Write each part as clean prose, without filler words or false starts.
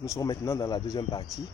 Nous sommes maintenant dans la deuxième partie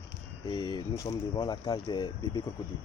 et nous sommes devant la cage des bébés crocodiles.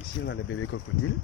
Ici, on a les bébés crocodiles.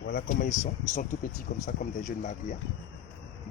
Voilà comment ils sont. Ils sont tout petits comme ça, comme des jeunes maguillas.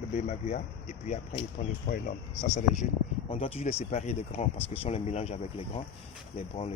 Bébés maguillas. Et puis après, ils prennent le poids énorme. Ça, c'est les jeunes. On doit toujours les séparer des grands parce que si on les mélange avec les grands, les grands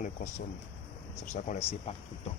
les consomment. C'est pour ça qu'on les sépare tout le temps.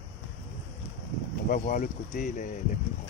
On va voir l'autre côté les plus grands.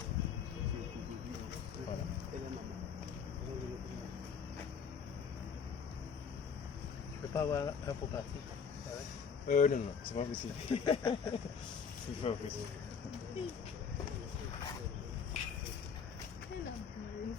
Voilà. Je peux pas avoir un pour partie. Non, non, c'est pas possible. C'est pas possible.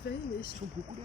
Ils sont beaucoup là.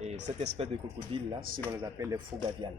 Et cette espèce de crocodile là, ce qu'on les appelle les faux gaviales.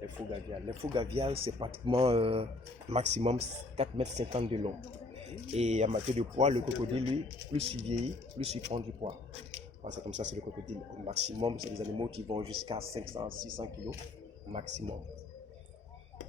Les faux gaviales. Les faux gaviales, c'est pratiquement maximum 4,50 m de long. Et en matière de poids, le crocodile, lui, plus il vieillit, plus il prend du poids. Voilà, c'est comme ça, c'est le crocodile. Au maximum, c'est des animaux qui vont jusqu'à 500, 600 kg maximum.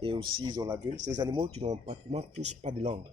Et aussi, ils ont la gueule. Ces animaux qui n'ont pratiquement tous pas de langue.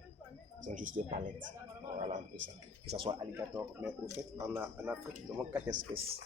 Ils ont juste des palettes. Voilà un peu ça. Que ce soit alligator. Mais au fait, en Afrique, nous avons 4 espèces.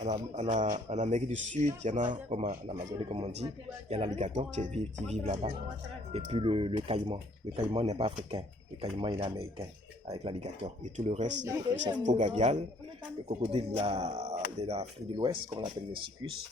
En Amérique du Sud, il y en a, comme en Amazonie, comme on dit, il y a l'alligator qui vit là-bas. Et puis le caïman. Le caïman n'est pas africain. Le caïman, il est américain, avec l'alligator. Et tout le reste, c'est faux gavial, le crocodile de l'Afrique de l'Ouest, comme on l'appelle le cycus.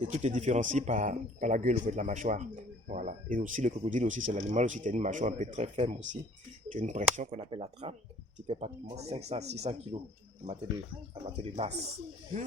Et tout est différencié par la gueule, de la mâchoire. Voilà. Et aussi, le crocodile, aussi, c'est l'animal aussi qui a une mâchoire un peu très ferme aussi. Qui a une pression qu'on appelle la trappe, qui fait pratiquement 500 à 600 kg en matière de masse.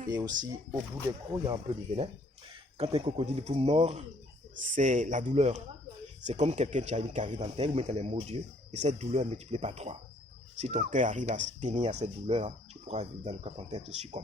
Et aussi, au bout des crocs, il y a un peu de venin. Quand un crocodile vous mord, c'est la douleur. C'est comme quelqu'un qui a une carie dentaire, ou tu as les maux d'yeux, et cette douleur multipliée par 3. Si ton cœur arrive à se tenir à cette douleur, tu pourras vivre dans le cas dentaire, tu succombes.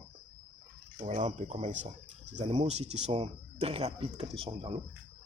Voilà un peu comment ils sont. Ces animaux aussi, ils sont très rapides quand ils sont dans l'eau,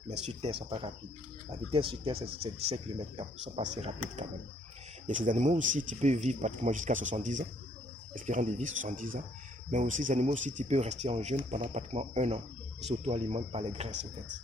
mais sur terre, ils ne sont pas rapides. La vitesse sur terre, c'est 17 km/h. Ils ne sont pas si rapides quand même. Et ces animaux aussi, tu peux vivre pratiquement jusqu'à 70 ans, espérant de vivre 70 ans. Mais aussi, ces animaux aussi, tu peux rester en jeûne pendant pratiquement 1 an. Ils s'auto-alimentent par les graisses en fait.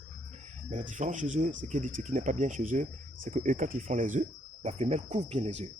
Mais la différence chez eux, ce qui n'est pas bien chez eux, c'est que eux, quand ils font les œufs, la femelle couvre bien les œufs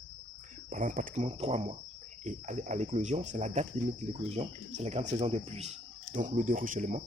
pendant pratiquement 3 mois. Et à l'éclosion, c'est la date limite de l'éclosion, c'est la grande saison de pluie. Donc le déruissellement,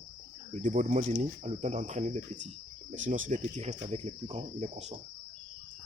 le débordement des nids a le temps d'entraîner les petits. Mais sinon, si les petits restent avec les plus grands, ils les consomment.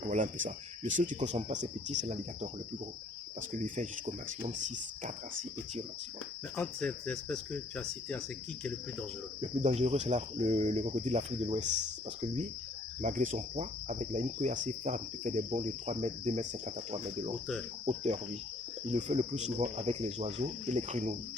Voilà un peu ça. Le seul qui ne consomme pas ces petits, c'est l'alligator, le plus gros. Parce qu'il lui fait jusqu'au maximum 4 à 6 petits au maximum. Mais entre ces espèces que tu as citées, c'est qui est le plus dangereux? Le plus dangereux, c'est le crocodile de l'Afrique de l'Ouest. Parce que lui, malgré son poids, avec une queue assez ferme, il peut faire des bonds de 3 mètres, 2 mètres 50 à 3 mètres de long. Hauteur, oui. Il le fait le plus souvent avec les oiseaux et les grenouilles.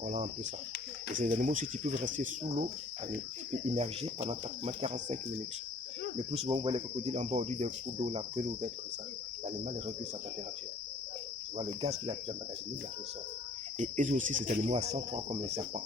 Voilà un peu ça. Et ces animaux, si tu peux rester sous l'eau, tu peux immerger pendant pratiquement 45 minutes. Le plus souvent, on voit les crocodiles en bordure d'un trou d'eau, la gueule ouverte comme ça. L'animal régule sa température. Tu vois, le gaz qu'il a pu emmagasiner, il la ressort. Et eux aussi, ces animaux à 100 fois comme les serpents.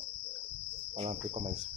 Voilà un peu comment ils sont.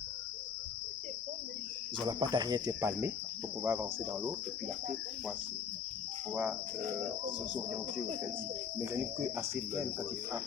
Ils ont la patte arrière qui est palmée pour pouvoir avancer dans l'eau, et puis la queue pour pouvoir s'orienter au fait. Mais ils ont une queue assez ferme quand ils frappent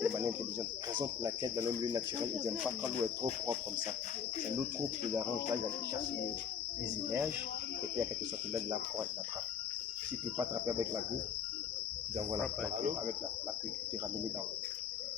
de manière intelligente. Raison pour laquelle dans le milieu naturel, ils n'aiment pas quand l'eau est trop propre comme ça. C'est l'eau trop qui les arrange là, ils chassent les immergent, et puis à quelques centimètres de la proie, ils l'attrapent. S'ils ne peuvent pas attraper avec la queue, ils envoient la queue avec la queue qui est ramenée dans l'eau.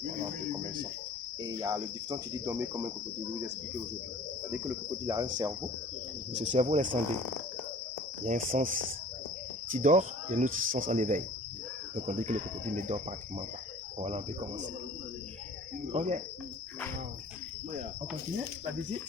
Voilà un peu comment ils sont. Et il y a le dicton qui dit dormir comme un crocodile, je vais vous expliquer aujourd'hui. C'est-à-dire que le crocodile a un cerveau, et ce cerveau est scindé. Il y a un sens qui dort et un autre sens en éveil. Donc on dit que le crocodile ne dort pratiquement pas. Voilà un peu comment c'est. Ok. On continue la visite.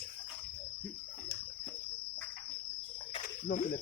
Donc les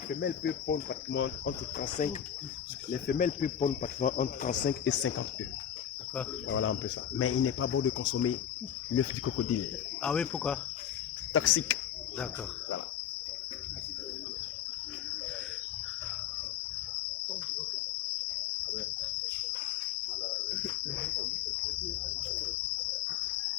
femelles peuvent pondre pratiquement entre 35, les femelles peuvent pondre pratiquement entre 35 et 50 œufs. Voilà un peu ça. Mais il n'est pas bon de consommer l'œuf du crocodile. Ah oui, pourquoi? Toxique. D'accord. Voilà.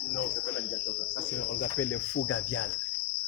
Non, c'est pas l'alligator. Ça, on les appelle les faux gaviales.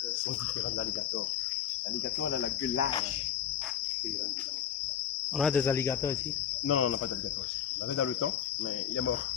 Ils sont différents de l'alligator. L'alligator, a la gueule large. On a des alligators ici? Non, on n'a pas d'alligator ici. On avait dans le temps, mais il est mort.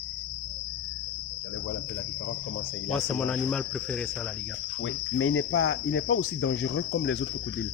Vous allez voir un peu la différence, comment c'est. Moi, c'est mon animal préféré, ça, l'alligator. Oui, mais il n'est pas aussi dangereux comme les autres crocodiles.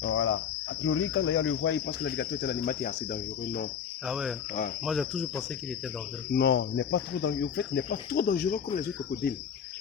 Voilà. A priori, quand d'ailleurs le voit, il pense que l'alligator est un animal qui est assez dangereux. Non. Ah ouais. Ouais. Moi, j'ai toujours pensé qu'il était dangereux. Non, il n'est pas trop dangereux. En fait, il n'est pas trop dangereux comme les autres crocodiles.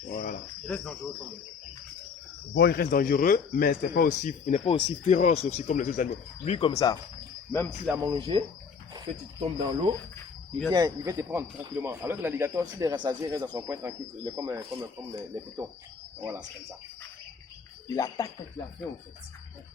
Voilà. Il reste dangereux quand même. Bon, il reste dangereux, mais il n'est pas aussi féroce aussi comme les autres animaux. Lui, comme ça, même s'il a mangé, en fait, il tombe dans l'eau, il va te prendre tranquillement. Alors que l'alligator, s'il est rassasié, il reste dans son coin tranquille. Il est comme les pitons. Voilà, c'est comme ça. Il attaque quand il a faim, en fait.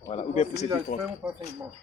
Voilà. Ou bien plus c'est différent.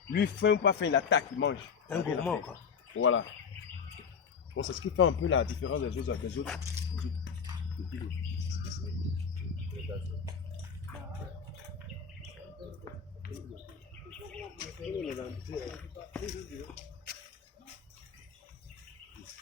Lui, faim ou pas faim, il attaque, il mange. Un gourmand, quoi. Voilà. Bon, c'est ce qui fait un peu la différence des autres.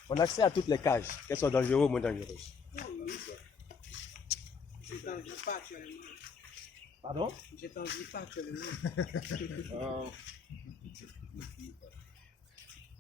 On a accès à toutes les cages, qu'elles soient dangereuses ou moins dangereuses. Je t'en dis pas actuellement. Pardon? Je t'en dis pas actuellement.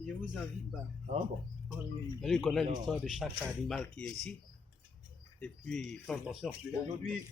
Je vous invite pas. Ah bon? Lui, il connaît l'histoire de chaque animal qui est ici. Et puis, il fait attention. Aujourd'hui,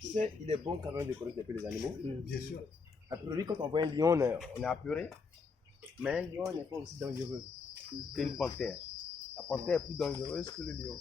tu sais, il est bon quand même de connaître un peu les animaux. Bien sûr. A priori, quand on voit un lion, on est apeuré. Mais un lion n'est pas aussi dangereux qu'une panthère. La panthère est plus dangereuse que le lion.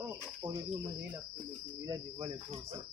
Oh, aujourd'hui, moi j'ai eu la possibilité de voir les grands ensemble.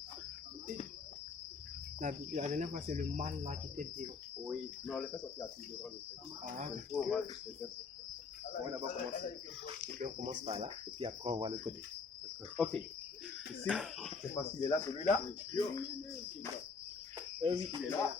La dernière fois, c'est le mâle là qui était dit. Oui, mais on les fait sortir à plusieurs heures. Ah, Il faut voir ce que c'est. On va d'abord commencer. Et puis on commence par là, et puis après on voit le côté. Ok. Ici, c'est parce qu'il est là, celui-là. Et oui, il est là.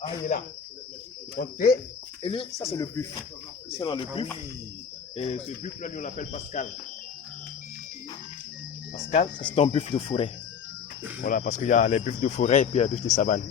Ah, il est là. Ok. Et lui, ça c'est le buffle. Ici on a le buffle. Et ce buffle-là, lui on l'appelle Pascal. Pascal, ça c'est un buffle de forêt. Voilà, parce qu'il y a les buffles de forêt et puis les buffles de savane.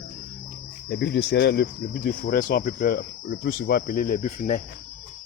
Les buffles de forêt, le buffle de forêt sont le plus souvent appelés les buffles nains.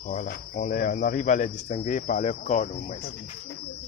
Voilà, on arrive à les distinguer par leur corps au moins.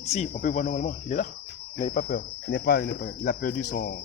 Si, on peut voir normalement, il est là. Il n'a pas peur. Il a perdu son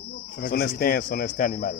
instinct animal.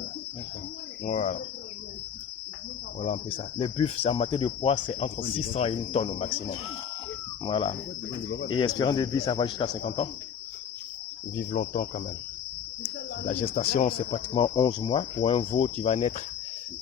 Voilà. Voilà un peu ça. Les buffles, en matière de poids, c'est entre 600 et 1 tonne au maximum. Voilà. Et espérance de vie, ça va jusqu'à 50 ans. Ils vivent longtemps quand même. La gestation, c'est pratiquement 11 mois. Pour un veau, tu vas naître,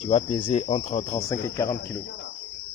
tu vas peser entre 35 et 40 kilos.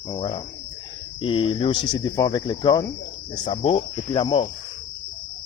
Donc voilà. Et lui aussi se défend avec les cornes, les sabots et puis la morve.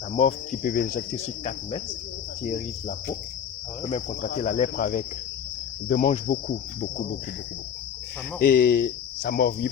La morve qui peut injecter sur 4 mètres, qui hérisse la peau. On peut même contracter la lèpre avec. Il mange beaucoup. Et ça morville.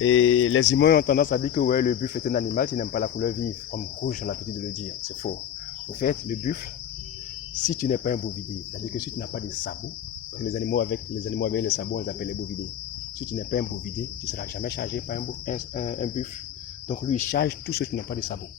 Et les humains ont tendance à dire que ouais, le buffle est un animal qui n'aime pas la couleur vive, comme rouge, on a l'habitude de le dire. C'est faux. Au fait, le buffle, si tu n'es pas un bovidé, c'est-à-dire que si tu n'as pas de sabots, les animaux avec les sabots, on les appelle les bovidés. Si tu n'es pas un bovidé, tu ne seras jamais chargé par un buffle. Donc lui, il charge tout ce qui n'a pas de sabots.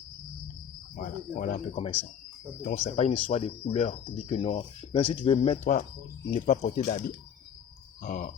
Voilà un peu comment ils sont. Donc ce n'est pas une histoire de couleur pour dire que non. Même si tu veux mettre toi, ne pas porter d'habit, en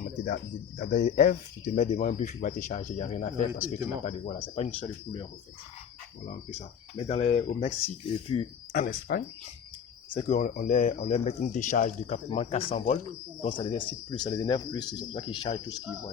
matière d'Adam et Ève, tu te mets devant un buffle, il va te charger, il n'y a rien à faire parce que tu n'as pas de voilà. C'est pas une histoire de couleur en fait. Voilà un peu ça. Mais au Mexique et puis en Espagne, c'est qu'on leur met une décharge de captement 400 volts, donc ça les incite plus, ça les énerve plus, c'est pour ça qu'ils chargent tout ce qu'ils voient.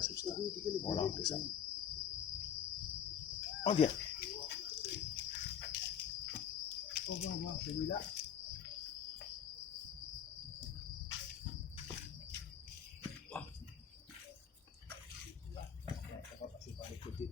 Voilà un peu ça. On vient. on va voir celui-là.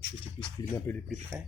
Que tu puisses filmer un peu de plus près.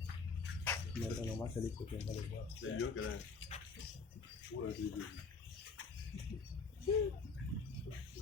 Normalement, c'est les côtés, on va les voir.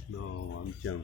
Non, I'm tiens.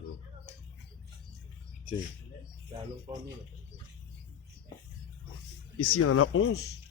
Ici, on en a 11.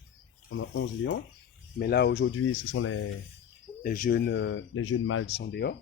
On a 11 lions. Mais là, aujourd'hui, ce sont les jeunes mâles qui sont dehors.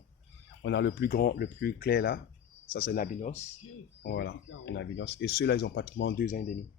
On a le plus grand, le plus clair là. Ça, c'est un albinos. Voilà, un albinos. Et ceux-là, ils ont pratiquement 2 ans et demi.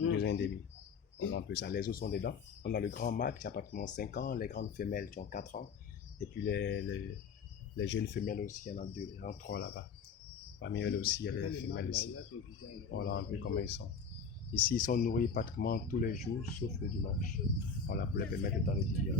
2 ans et demi. On a un peu ça. Les autres sont dedans. On a le grand mâle qui a pratiquement 5 ans, les grandes femelles qui ont 4 ans. Et puis les jeunes femelles aussi, il y en a 2, il y en a 3 là-bas. Parmi elles aussi, il y a les femelles aussi. Voilà un peu comment ils sont. Ici, ils sont nourris pratiquement tous les jours, sauf le dimanche. Voilà, pour les permettre de temps de vivre.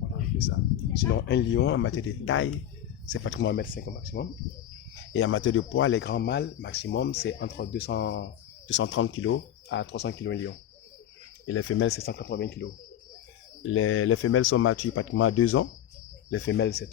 Voilà, c'est ça. Sinon, un lion, en matière de taille, c'est pratiquement 1,5 m au maximum. Et en matière de poids, les grands mâles, maximum, c'est entre 230 kg à 300 kg un lion. Et les femelles, c'est 180 kg. Les femelles sont matures pratiquement à 2 ans. Les femelles, c'est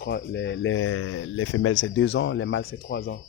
2 ans, les mâles, c'est 3 ans.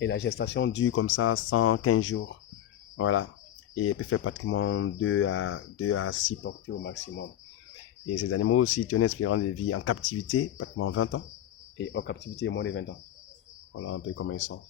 Et la gestation dure comme ça 115 jours. Voilà. Et elle peut faire pratiquement 2 à 6 portées au maximum. Et ces animaux aussi ont une espérance de vie en captivité, pratiquement 20 ans. Et en captivité, moins de 20 ans. Voilà un peu comment ils sont.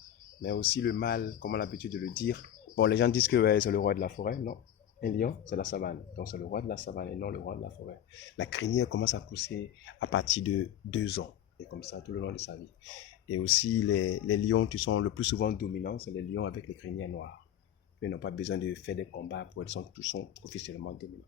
Mais aussi le mâle, comme on a l'habitude de le dire. Bon, les gens disent que ouais, c'est le roi de la forêt. Non. Un lion, c'est la savane. Donc c'est le roi de la savane et non le roi de la forêt. La crinière commence à pousser à partir de 2 ans. Et comme ça, tout le long de sa vie. Et aussi, les lions qui sont le plus souvent dominants, c'est les lions avec les crinières noires. Ils n'ont pas besoin de faire des combats pour être tous sont officiellement dominants.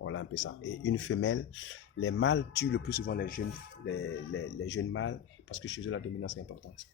Voilà un peu ça. Et une femelle, les mâles tuent le plus souvent les jeunes mâles parce que chez eux, la dominance est importante.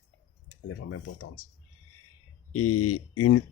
Elle est vraiment importante. Et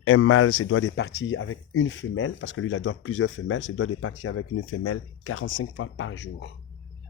un mâle se doit de partir avec une femelle, parce que lui, il a plusieurs femelles, se doit de partir avec une femelle 45 fois par jour,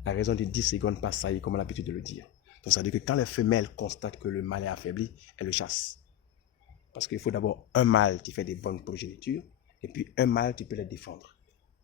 à raison de 10 secondes par saillie, comme on a l'habitude de le dire. Donc, ça veut dire que quand les femelles constatent que le mâle est affaibli, elles le chassent. Parce qu'il faut d'abord un mâle qui fait des bonnes progénitures, et puis un mâle qui peut les défendre.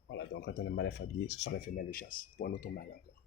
Voilà, donc quand on est mal affaibli, ce sont les femelles de chasse, pour un autre mâle encore.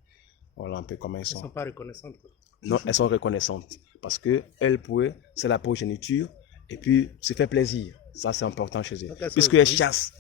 Voilà un peu comment elles sont. Elles ne sont pas reconnaissantes, quoi. Non, elles sont reconnaissantes, parce que elles, pour eux, c'est la progéniture, et puis se faire plaisir. Ça, c'est important chez eux. Puisqu'elles chassent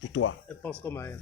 pour toi. Elles pensent comme à elle.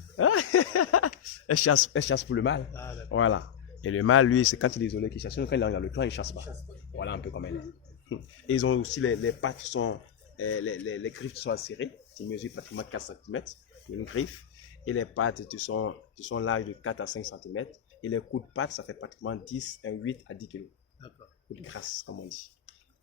Elles chassent pour le mâle. Ah, voilà. Et le mâle, lui, c'est quand il est isolé qu'il chasse. Quand il est dans le clan, il ne chasse pas. Voilà un peu comme elle est. Et ils ont aussi les pattes qui sont, les griffes qui sont acérées, qui mesurent pratiquement 4 cm, une griffe. Et les pattes qui sont larges de 4 à 5 cm. Et les coups de pattes, ça fait pratiquement 8 à 10 kg. D'accord. Coups de grâce, comme on dit.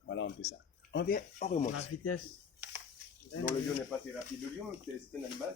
Voilà un peu ça. On remonte. La vitesse. Non, le lion n'est pas très rapide. Le lion, c'est un animal,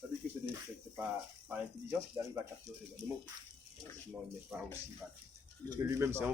ça veut dire que ce n'est pas par intelligence qu'il arrive à capturer les animaux. Sinon, il n'est pas aussi rapide. Parce que lui-même, c'est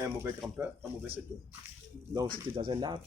un mauvais grimpeur, un mauvais sauteur. Donc, si tu es dans un arbre,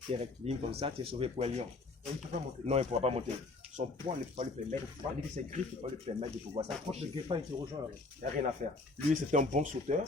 tu es rectiligne comme ça, tu es sauvé pour un lion. Il ne peut pas monter. Non, il ne pourra pas monter. Son poids ne peut pas lui permettre, c'est-à-dire que ses griffes ne peuvent pas lui permettre de pouvoir s'approcher. Il n'y a rien à faire. Lui, c'est un bon sauteur,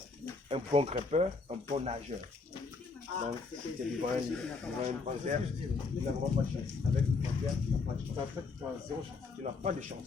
un bon grimpeur, un bon nageur. Donc, si tu es devant une panthère, tu n'as vraiment pas de chance. Avec une panthère, tu n'as pas de chance. En fait, tu as 0 chance. Tu n'as pas de chance.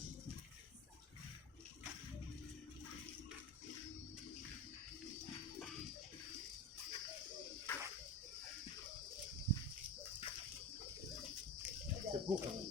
C'est beau quand même.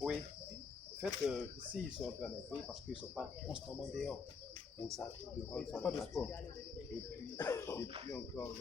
Oui. En fait, ici, ils sont en train d'être parce qu'ils ne sont pas constamment dehors. Donc, ça dehors, ils ne font pas de sport. Et puis encore,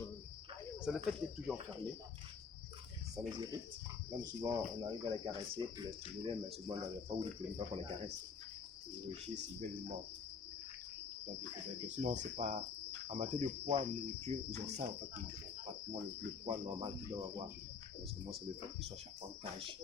c'est le fait d'être toujours fermé. Ça les irrite. Même souvent, on arrive à les caresser pour les stimuler, mais souvent, dans les fois où ils ne pas qu'on les caresse. Ils réussissent, ils veulent nous mordre. Donc, il faudrait que sinon, c'est pas. En matière de poids, de nourriture, ils ont ça en fait, pratiquement le poids normal qu'ils doivent avoir. Parce que moi, c'est le fait qu'ils soient chaque fois en cage.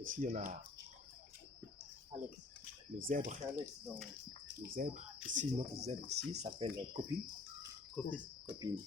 Ici, il y en a Alex. Le zèbre. Le zèbre. Ici, notre zèbre ici s'appelle copine. Copine.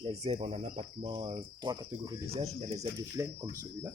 Les zèbres, on en a pratiquement 3 catégories de zèbres. Il y a les zèbres de plaine, comme celui-là.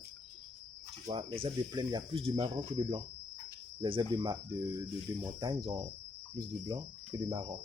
Tu vois, les zèbres de plaine, il y a plus de marron que de blanc. Les zèbres de montagne, ils ont plus de blanc que de marron.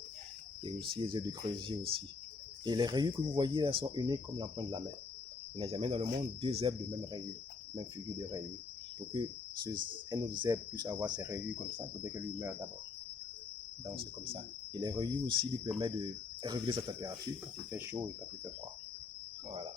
Et aussi les zèbres de creusier aussi. Et les rayures que vous voyez là sont uniques comme l'empreinte de la main. Il n'y a jamais dans le monde 2 zèbres de même rayure, même figure de rayure. Pour que un autre zèbre puisse avoir ses rayures comme ça, il faudrait que lui meure d'abord. Donc c'est comme ça. Et les rayures aussi lui permettent de réguler sa température quand il fait chaud et quand il fait froid. Voilà.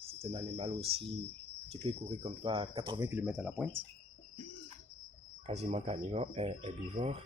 C'est un animal aussi qui peut courir comme toi à 80 km à la pointe. Quasiment carnivore, herbivore.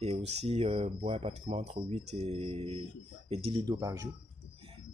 Et aussi boire pratiquement entre 8 et 10 litres d'eau par jour.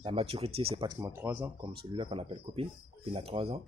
La maturité, c'est pratiquement 3 ans, comme celui-là qu'on appelle copine. Copine a 3 ans.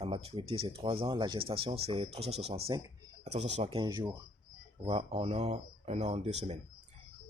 La maturité, c'est 3 ans. La gestation, c'est 365 à 375 jours. Voire 1 an, 2 semaines.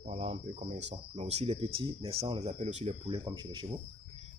Voilà un peu comment ils sont. Mais aussi les petits, les sangs, on les appelle aussi les poulets comme chez les chevaux.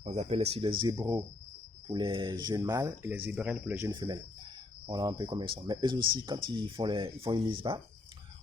On les appelle aussi les zébros pour les jeunes mâles et les zébrines pour les jeunes femelles. Voilà un peu comment ils sont. Mais eux aussi, quand ils font une mise bas,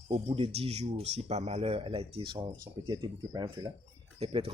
au bout de 10 jours, si par malheur, son petit a été bouffé par un félin, elle peut être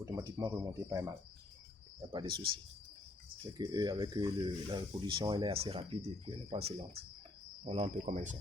automatiquement remontée par un mâle. Il n'y a pas de souci. C'est que eux, avec eux, la reproduction, elle est assez rapide et puis elle n'est pas assez lente. Voilà un peu comment ils sont.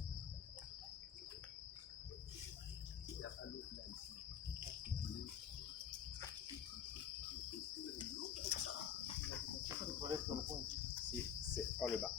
Si, c'est en le bas.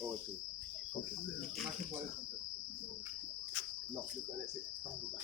Au retour. Ok. Non, le toilette, c'est en le bas.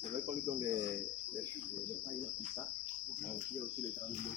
C'est vrai qu'on lui donne les pailles là, comme ça. Il y a aussi les animaux.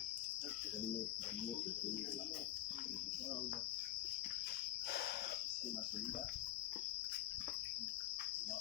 Les animaux. Ici, ma celui-là. Non.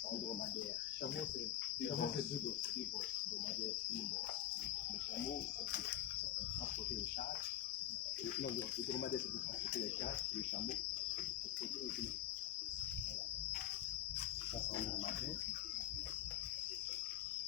C'est un dromadaire. Chameau, c'est deux dromadaires. Le chameau, c'est pour transporter les charges. Non, le dromadaire, c'est pour transporter les charges. Le chameau, c'est pour transporter les. Ça, c'est un dromadaire.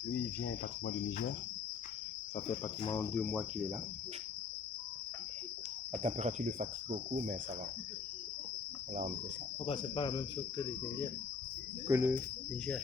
Lui, il vient pratiquement du Niger. Ça fait pratiquement 2 mois qu'il est là. La température le fatigue beaucoup, mais ça va. Voilà un peu ça. Pourquoi c'est pas la même chose que les Niger? Que le Niger.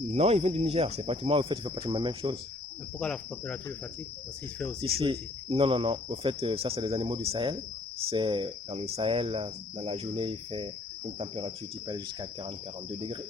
Non, il vient du Niger. C'est pratiquement, au fait, il fait pratiquement la même chose. Mais pourquoi la température le fatigue? Parce qu'il fait aussi chaud Ici, ici. non. Au fait, ça, c'est les animaux du Sahel. C'est dans le Sahel, dans la journée, il fait une température qui peut aller jusqu'à 40-42 degrés.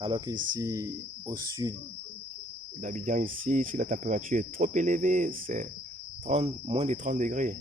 Alors qu'ici, au sud d'Abidjan, ici, si la température est trop élevée, c'est moins de 30 degrés.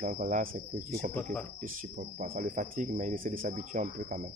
Donc là, c'est plus compliqué. Il ne supporte pas. Ça le fatigue, mais il essaie de s'habituer un peu quand même.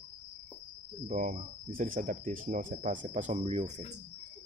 Donc, il essaie de s'adapter, sinon, ce n'est pas son milieu, au fait.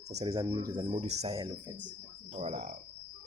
Ça, c'est les animaux du Sahel, au fait. Voilà,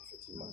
effectivement.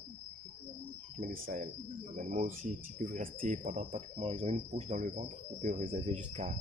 Mais du Sahel. Les animaux aussi, qui peuvent rester pendant pratiquement, ils ont une poche dans le ventre, ils peuvent réserver jusqu'à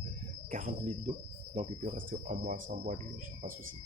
40 litres d'eau. Donc, ils peuvent rester un mois sans boire de l'eau, il n'y a pas de souci.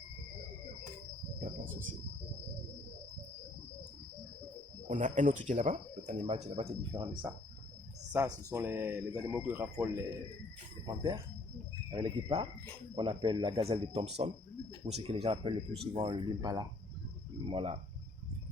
Il n'y a pas de souci. On a un autre qui est là-bas. L'autre animal qui est là-bas, c'est différent de ça. Ça, ce sont les animaux que raffolent les panthères. Avec les guépards, on appelle la gazelle de Thompson, ou ce que les gens appellent le plus souvent l'impala. Voilà.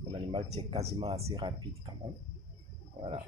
Un animal qui est quasiment assez rapide quand même. Voilà.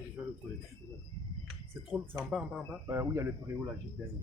C'est en bas. Où il y a le préau là, juste derrière.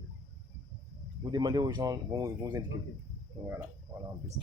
Vous demandez aux gens, ils vont vous indiquer. Voilà, un peu ça.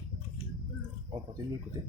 On continue de côté.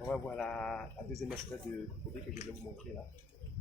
On va voir la deuxième espèce de crocodile que je vais vous montrer là.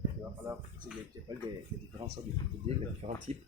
Il va falloir des différentes sortes de crocodiles, les différents types.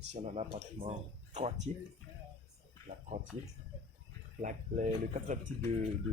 Ici, on en a pratiquement 3 types. Le quatrième type de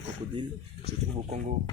crocodile se trouve au Congo.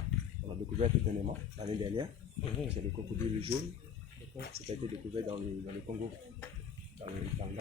On l'a découvert tout dernièrement, l'année dernière. C'est le crocodile jaune. Ça a été découvert dans le Congo, dans le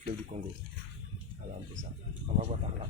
fleuve du Congo. Alors, un peu ça. On va voir par là.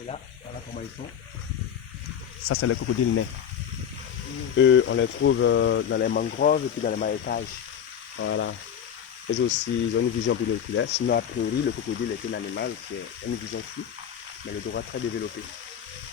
Et là, voilà comment ils sont. Ça, c'est le crocodile nain. Eux, on les trouve dans les mangroves et puis dans les marécages. Voilà. Eux aussi, ils ont une vision binoculaire. Sinon, a priori, le crocodile est un animal qui a une vision floue, mais le droit très développé.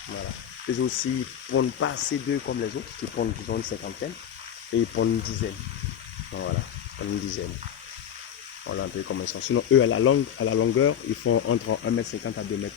Voilà. Eux aussi, ils ne pondent pas assez d'œufs comme les autres. Ils pondent, disons, une cinquantaine et ils pondent une dizaine. Voilà, une dizaine. Voilà un peu comment ils sont. Sinon, eux, à la longueur, ils font entre 1,50 m à 2 m.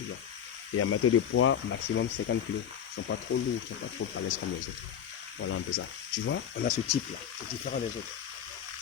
Et en matière de poids, maximum 50 kg. Ils ne sont pas trop lourds, ils ne sont pas trop balèzes comme les autres. Voilà un peu ça. Tu vois, on a ce type-là, c'est différent des autres.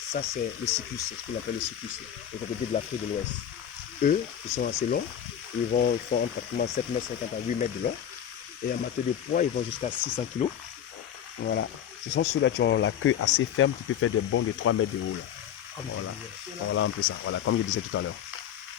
Ça, c'est le Cycus, c'est ce qu'on appelle le Cycus, le crocodile de l'Afrique de l'Ouest. Eux, ils sont assez longs. Ils font pratiquement 7,50 m à 8 m de long. Et en matière de poids, ils vont jusqu'à 600 kg. Voilà. Ce sont ceux-là qui ont la queue assez ferme, qui peut faire des bonds de 3 mètres de haut. Là. Voilà. Voilà un peu ça. Voilà, comme je disais tout à l'heure.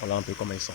Voilà un peu comment ils sont.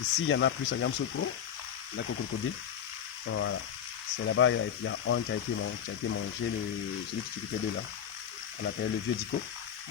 Ici, il y en a plus à Yamsokro, la crocodile. Voilà. C'est là-bas, il y a un qui a été mangé, celui qui s'occupait de là. On appelle le vieux Dico.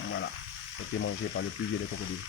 Voilà. Il a été mangé par le plus vieux des crocodiles.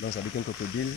Donc, ça veut dire qu'un crocodile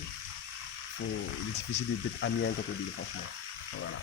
il est difficile d'être ami à un crocodile, franchement. Voilà.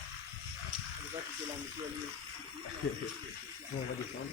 On va descendre.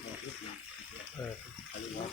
Allez voir.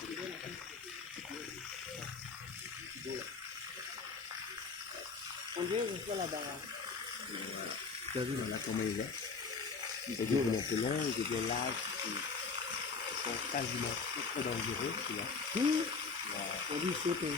On dirait que c'est là-bas. Tu as vu là comment il est? Il est maintenant, il devient large. Ils sont quasiment trop dangereux, tu vois. On dit sauter.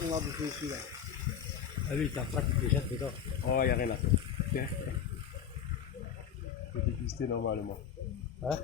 On va bouffer ici là. Ah oui, t'as pas déjà dedans. Oh, il n'y a rien à faire. Il faut déguster normalement. Hein?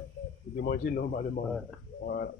Il faut manger normalement. Ouais. Voilà.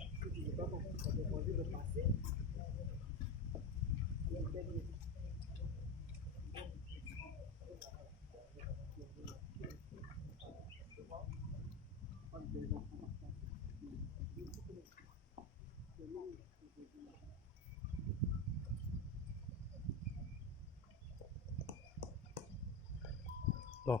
Bon,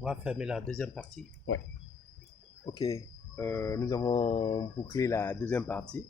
on va fermer la deuxième partie. Ouais. Ok. Nous avons bouclé la deuxième partie.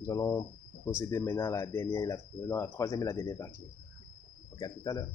Nous allons procéder maintenant à la troisième et la dernière partie. Ok, à tout à l'heure.